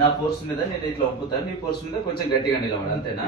నా ఫోర్స్ మీద నేను ఇట్లా ఒప్పుతాను, నీ ఫోర్స్ మీద కొంచెం గట్టిగా నిలబడు, అంతేనా?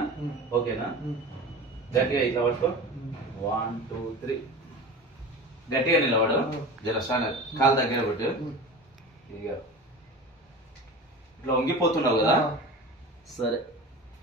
ఓకేనా? గట్టిగా ఇట్లా పట్టుకో. 1 2 3 గట్టిగా నిలబడు. జర స్టాండ్ కాలు దగ్గర పెట్టు. ఇక ఇట్లా వంగిపోతున్నావు కదా, సరే.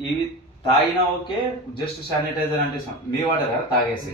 ఇవి తాగినా ఓకే, జస్ట్ శానిటైజర్ అంటే మీ వాటరా, తాగేసి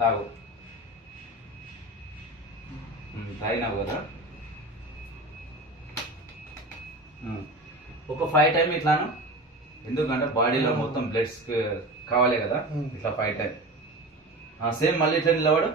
తాగు. తాగినావు కదా, ఒక 5 టైం ఇట్లాను, ఎందుకంటే బాడీలో మొత్తం బ్లడ్స్ కావాలి కదా, ఇట్లా 5 టైం. సేమ్ మళ్ళీ ఇట్లా నిలబడు,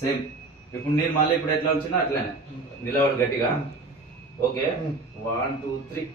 సేమ్. ఇప్పుడు నేను మళ్ళీ ఇప్పుడు ఎట్లా వచ్చినా అట్లానే నిలబడు గట్టిగా. ఓకే, 1 2 3.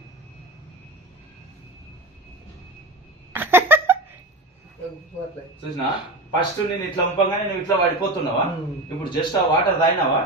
చూసినా, ఫస్ట్ నేను ఇట్లా ఉంపగానే నువ్వు ఇట్లా పడిపోతున్నావా, ఇప్పుడు జస్ట్ ఆ వాటర్ తాగినావా,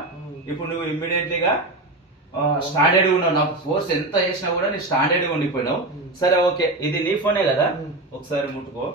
ఇప్పుడు నువ్వు ఇమ్మీడియట్లీగా స్టాండర్డ్ ఉన్నావు. నాకు ఫోర్స్ ఎంత చేసినా కూడా నీ స్టాండర్డ్ ఉండిపోయినావు. సరే ఓకే, ఇది నీ ఫోనే కదా, ఒకసారి ముట్టుకో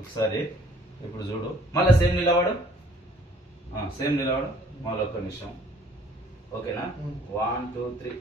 ఒకసారి. ఇప్పుడు చూడు, మళ్ళీ సేమ్ నిలబడు, సేమ్ నిలబడు, మళ్ళీ ఒక్క నిమిషం. ఓకేనా? 1 2 3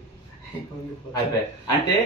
అయిపోయి. అంటే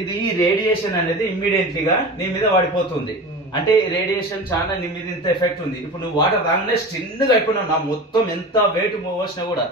ఇది రేడియేషన్ అనేది ఇమ్మీడియట్లీగా నీ మీద పడిపోతుంది. అంటే రేడియేషన్ చాలా నీ మీద ఇంత ఎఫెక్ట్ ఉంది. ఇప్పుడు నువ్వు వాటర్ రాగానే స్టిన్గా అయిపోయినావు, నా మొత్తం ఎంత వెయిట్ పోసినా కూడా.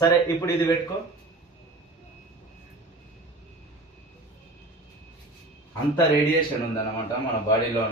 సరే, ఇప్పుడు ఇది పెట్టుకో. అంత రేడియేషన్ ఉందన్నమాట మన బాడీలో,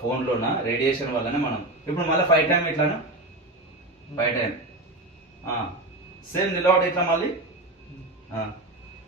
ఫోన్లోన రేడియేషన్ వల్లనే మనం. ఇప్పుడు మళ్ళీ 5 టైం ఇట్లాను, 5 టైం సేమ్ నిలబడి ఇట్లా మళ్ళీ.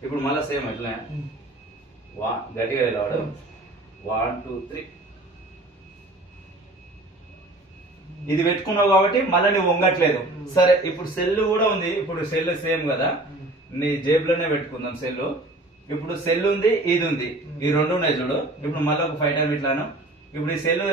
ఇప్పుడు మళ్ళీ సేమ్ ఇట్లా గట్టిగా నిలబడు. 1 2 3. ఇది పెట్టుకున్నావు కాబట్టి మళ్ళీ నువ్వు వంగట్లేదు. సరే, ఇప్పుడు సెల్ కూడా ఉంది. ఇప్పుడు సెల్ సేమ్ కదా, నీ జేబులోనే పెట్టుకుందాం సెల్. ఇప్పుడు సెల్ ఉంది, ఇది ఉంది, ఈ రెండు ఉన్నాయి చూడు. ఇప్పుడు మళ్ళీ ఒక 5 టైం ఇట్లాను. ఇప్పుడు ఈ సెల్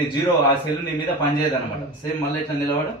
నీ జీరో, ఆ సెల్ నీ మీద పనిచేయదు అనమాట. సేమ్ మళ్ళీ ఇట్లా నిలబడు.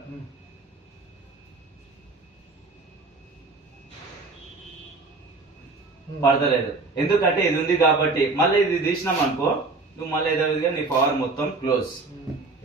పడతలేదు, ఎందుకంటే ఇది ఉంది కాబట్టి. మళ్ళీ ఇది తీసినాం అనుకో, నువ్వు మళ్ళీ ఏదో విధంగా నీ పవర్ మొత్తం క్లోజ్.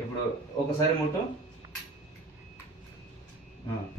ఇప్పుడు ఒకసారి ముట్టు,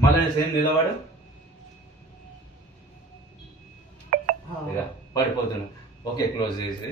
మళ్ళీ సేమ్ నిలబడు. ఇక పడిపోతున్నావు. ఓకే, క్లోజ్ చేసి